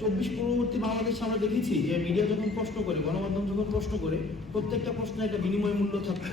24 পূর্ববর্তী বাংলাদেশে আমরা দেখেছি যে মিডিয়া যখন প্রশ্ন করে, গণমাধ্যম যখন প্রশ্ন করে, প্রত্যেকটা প্রশ্নে একটা বিনিময় মূল্য থাকতো।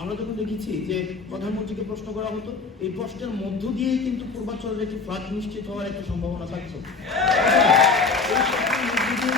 আমরা যখন দেখেছি যে প্রধানমন্ত্রীকে প্রশ্ন করা হতো, এই প্রশ্নের মধ্য দিয়েই কিন্তু পূর্বাঞ্চলের একটি ফ্লাড নিশ্চিত হওয়ার একটা সম্ভাবনা থাকতো।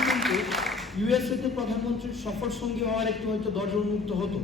কিন্তু ইউএসএতে প্রধানমন্ত্রীর সফর সঙ্গী হওয়ার একটু হয়তো দরজা উন্মুক্ত হতো।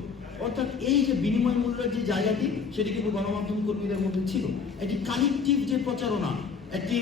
অর্থাৎ এই যে বিনিময় মূল্যের যে জায়গাটি, সেটি কিন্তু গণমাধ্যম কর্মীদের মধ্যে ছিল। একটি কালেকটিভ যে প্রচারণা, একটি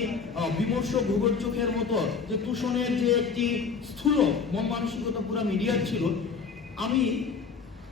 বিমর্ষ ভূগোল চোখের মতো যে তুষণের যে একটি স্থূল মন মানসিকতা পুরা মিডিয়ার ছিল। আমি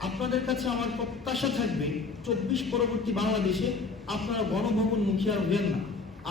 আপনাদের কাছে আমার প্রত্যাশা থাকবে 24 পরবর্তী বাংলাদেশে আপনারা গণভবনমুখী আর হবেন না,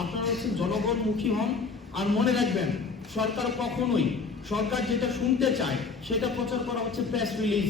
আপনারা হচ্ছেন জনগণমুখী হন। আর মনে রাখবেন, সরকার কখনোই সরকার যেটা শুনতে চায় সেটা প্রচার করা হচ্ছে প্রেস রিলিজ,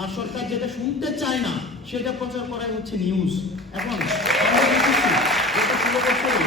আর সরকার যেটা শুনতে চায় না সেটা প্রচার করা হচ্ছে নিউজ। এখন আমরা দেখেছি গত 16 বছরে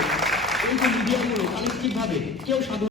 এই যে মিডিয়াগুলো কালেকটিভ ভাবে কেউ সাধারণ